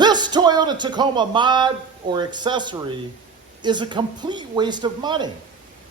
This Toyota Tacoma mod or accessory is a complete waste of money.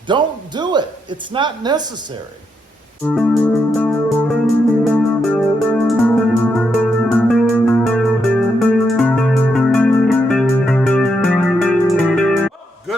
Don't do it. It's not necessary. Good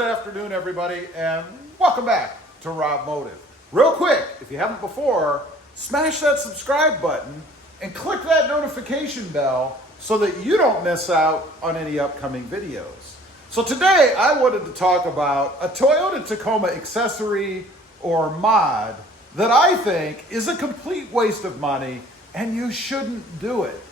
afternoon, everybody, and welcome back to RobMotive. Real quick, if you haven't before, smash that subscribe button and click that notification bell so that you don't miss out on any upcoming videos. So today I wanted to talk about a Toyota Tacoma accessory or mod that I think is a complete waste of money and you shouldn't do it.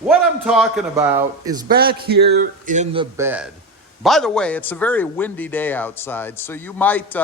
What I'm talking about is back here in the bed. By the way, it's a very windy day outside, so you might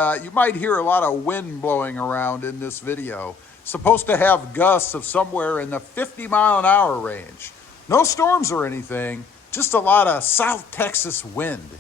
hear a lot of wind blowing around in this video. It's supposed to have gusts of somewhere in the 50-mile-an-hour range. No storms or anything, just a lot of South Texas wind.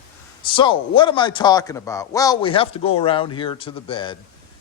So what am I talking about? Well, we have to go around here to the bed,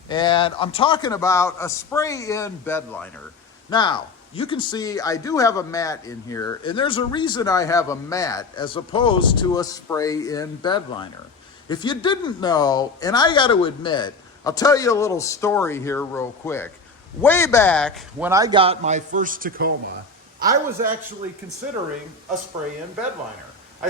and I'm talking about a spray-in bed liner. Now, you can see I do have a mat in here, and there's a reason I have a mat as opposed to a spray-in bed liner. If you didn't know, and I got to admit, I'll tell you a little story here real quick. Way back when I got my first Tacoma, I was actually considering a spray-in bed liner. I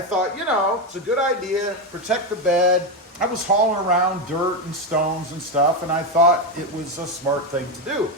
thought, you know, it's a good idea, protect the bed. I was hauling around dirt and stones and stuff, and I thought it was a smart thing to do.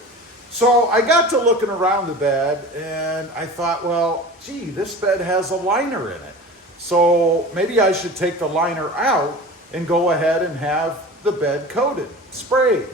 So I got to looking around the bed, and I thought, well, gee, this bed has a liner in it. So maybe I should take the liner out and go ahead and have the bed coated, sprayed.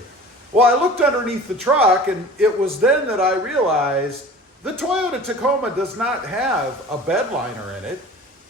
Well, I looked underneath the truck, and it was then that I realized the Toyota Tacoma does not have a bed liner in it.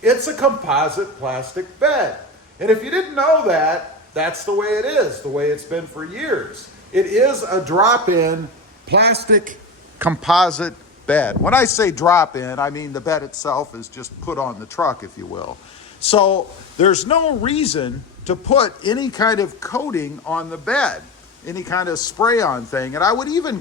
It's a composite plastic bed. And if you didn't know that, that's the way it is, the way it's been for years. It is a drop-in plastic composite bed. When I say drop-in, I mean the bed itself is just put on the truck, if you will. So there's no reason to put any kind of coating on the bed, any kind of spray-on thing. And I would even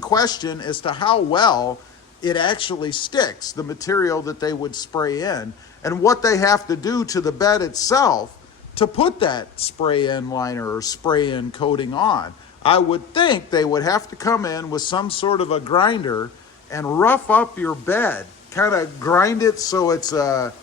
question as to how well it actually sticks, the material that they would spray in, and what they have to do to the bed itself to put that spray-in liner or spray-in coating on. I would think they would have to come in with some sort of a grinder and rough up your bed, kind of grind it so it's a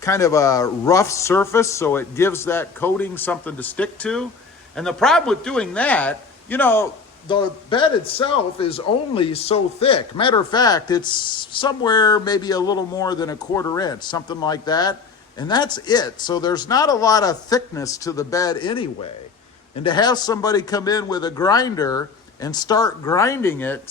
kind of a rough surface so it gives that coating something to stick to. And the problem with doing that, you know, the bed itself is only so thick. Matter of fact, it's somewhere maybe a little more than a 1/4 inch, something like that. And that's it. So there's not a lot of thickness to the bed anyway. And to have somebody come in with a grinder and start grinding it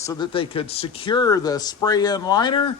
so that they could secure the spray-in liner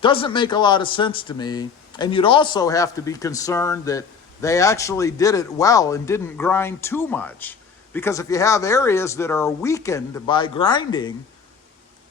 doesn't make a lot of sense to me. And you'd also have to be concerned that they actually did it well and didn't grind too much. Because if you have areas that are weakened by grinding,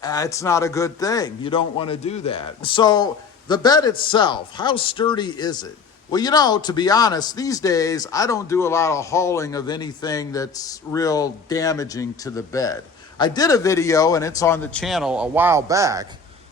it's not a good thing. You don't want to do that. So the bed itself, how sturdy is it? Well, you know, to be honest, these days, I don't do a lot of hauling of anything that's real damaging to the bed. I did a video, and it's on the channel a while back,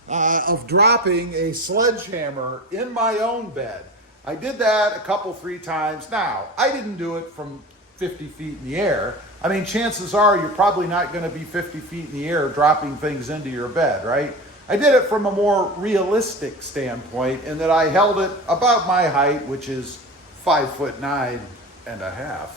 of dropping a sledgehammer in my own bed. I did that a couple, 3 times. Now, I didn't do it from 50 feet in the air. I mean, chances are you're probably not going to be 50 feet in the air dropping things into your bed, right? I did it from a more realistic standpoint in that I held it about my height, which is 5'9.5".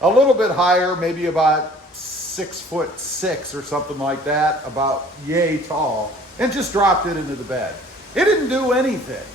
A little bit higher, maybe about 6'6" or something like that, about yay tall, and just dropped it into the bed. It didn't do anything.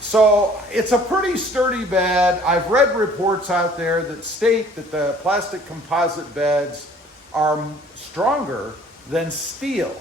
So it's a pretty sturdy bed. I've read reports out there that state that the plastic composite beds are stronger than steel.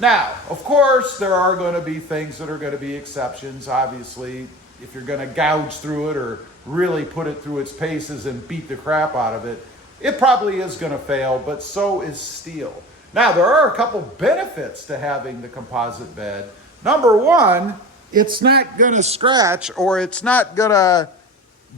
Now, of course, there are going to be things that are going to be exceptions. Obviously, if you're going to gouge through it or really put it through its paces and beat the crap out of it, it probably is going to fail, but so is steel. Now, there are a couple benefits to having the composite bed. Number one, it's not going to scratch or it's not going to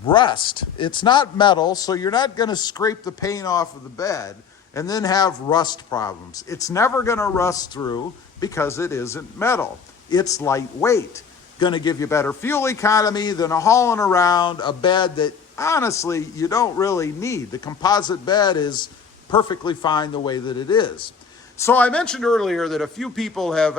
rust. It's not metal, so you're not going to scrape the paint off of the bed and then have rust problems. It's never going to rust through because it isn't metal. It's lightweight. going to give you better fuel economy than hauling around a bed that honestly you don't really need. The composite bed is perfectly fine the way that it is. So I mentioned earlier that a few people have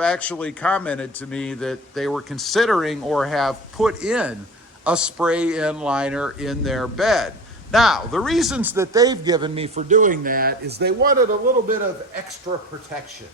actually commented to me that they were considering or have put in a spray-in liner in their bed. Now, the reasons that they've given me for doing that is they wanted a little bit of extra protection.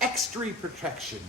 Extra protection.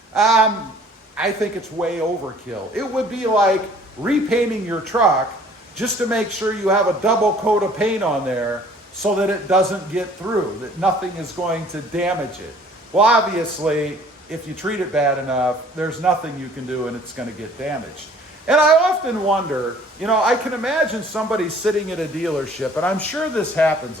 I think it's way overkill. It would be like repainting your truck just to make sure you have a double coat of paint on there so that it doesn't get through, that nothing is going to damage it. Well, obviously, if you treat it bad enough, there's nothing you can do and it's going to get damaged. And I often wonder, you know, I can imagine somebody sitting at a dealership, and I'm sure this happens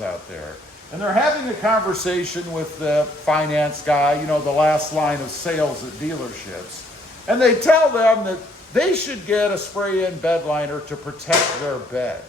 out there, and they're having a conversation with the finance guy, you know, the last line of sales at dealerships, and they tell them that they should get a spray-in bed liner to protect their bed.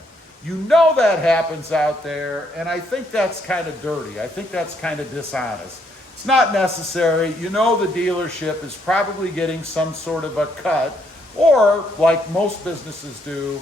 You know that happens out there, and I think that's kind of dirty. I think that's kind of dishonest. It's not necessary. You know the dealership is probably getting some sort of a cut, or like most businesses do,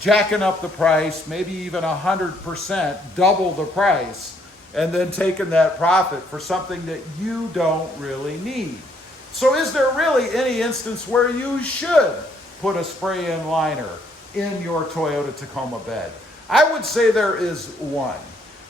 jacking up the price, maybe even 100%, double the price, and then taking that profit for something that you don't really need. So is there really any instance where you should put a spray-in liner in your Toyota Tacoma bed? I would say there is one.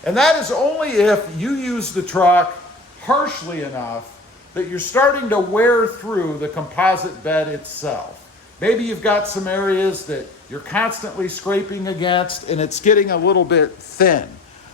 And that is only if you use the truck harshly enough that you're starting to wear through the composite bed itself. Maybe you've got some areas that you're constantly scraping against and it's getting a little bit thin.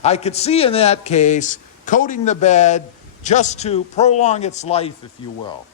I could see in that case coating the bed just to prolong its life, if you will.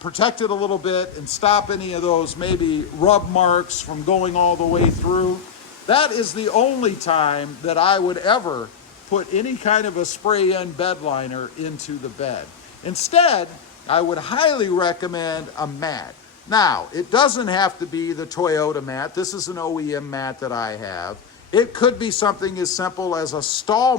Protect it a little bit and stop any of those maybe rub marks from going all the way through. That is the only time that I would ever put any kind of a spray-in bed liner into the bed. Instead, I would highly recommend a mat. Now, it doesn't have to be the Toyota mat. This is an OEM mat that I have. It could be something as simple as a stall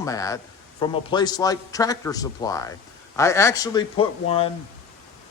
mat from a place like Tractor Supply. I actually put one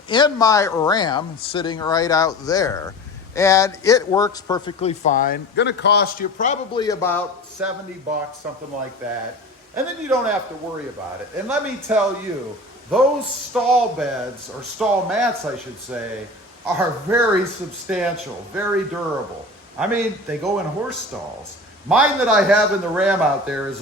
in my Ram sitting right out there, and it works perfectly fine. Gonna cost you probably about 70 bucks, something like that, and then you don't have to worry about it. And let me tell you, those stall beds, or stall mats I should say, are very substantial, very durable. I mean, they go in horse stalls. Mine that I have in the Ram out there is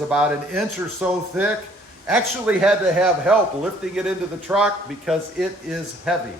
about an inch or so thick. Actually had to have help lifting it into the truck because it is heavy.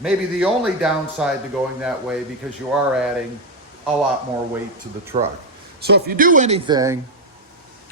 Maybe the only downside to going that way because you are adding a lot more weight to the truck. So if you do anything,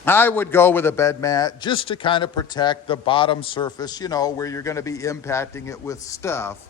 I would go with a bed mat just to kind of protect the bottom surface, you know, where you're going to be impacting it with stuff,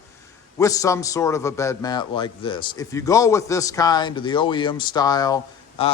with some sort of a bed mat like this. If you go with this kind, the OEM style,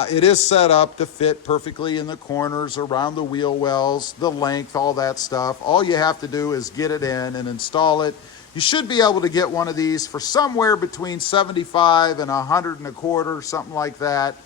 it is set up to fit perfectly in the corners, around the wheel wells, the length, all that stuff. All you have to do is get it in and install it. You should be able to get one of these for somewhere between 75 and 100 and a quarter, something like that.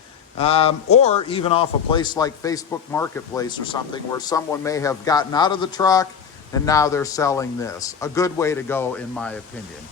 Or even off a place like Facebook Marketplace or something where someone may have gotten out of the truck and now they're selling this. A good way to go, in my opinion.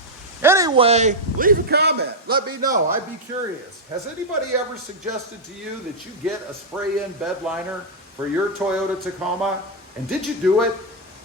Anyway, leave a comment. Let me know. I'd be curious. Has anybody ever suggested to you that you get a spray-in bed liner for your Toyota Tacoma? And did you do it?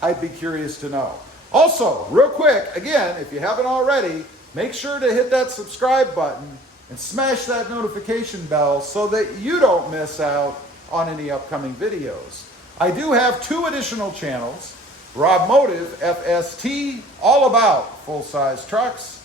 I'd be curious to know. Also, real quick, again, if you haven't already, make sure to hit that subscribe button and smash that notification bell so that you don't miss out on any upcoming videos. I do have 2 additional channels. RobMotive FST, all about full-size trucks,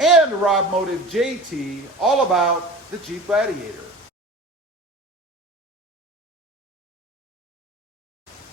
and RobMotive JT, all about the Jeep Gladiator.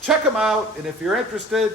Check them out, and if you're interested,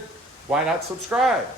why not subscribe?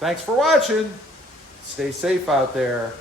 Thanks for watching. Stay safe out there.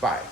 Bye.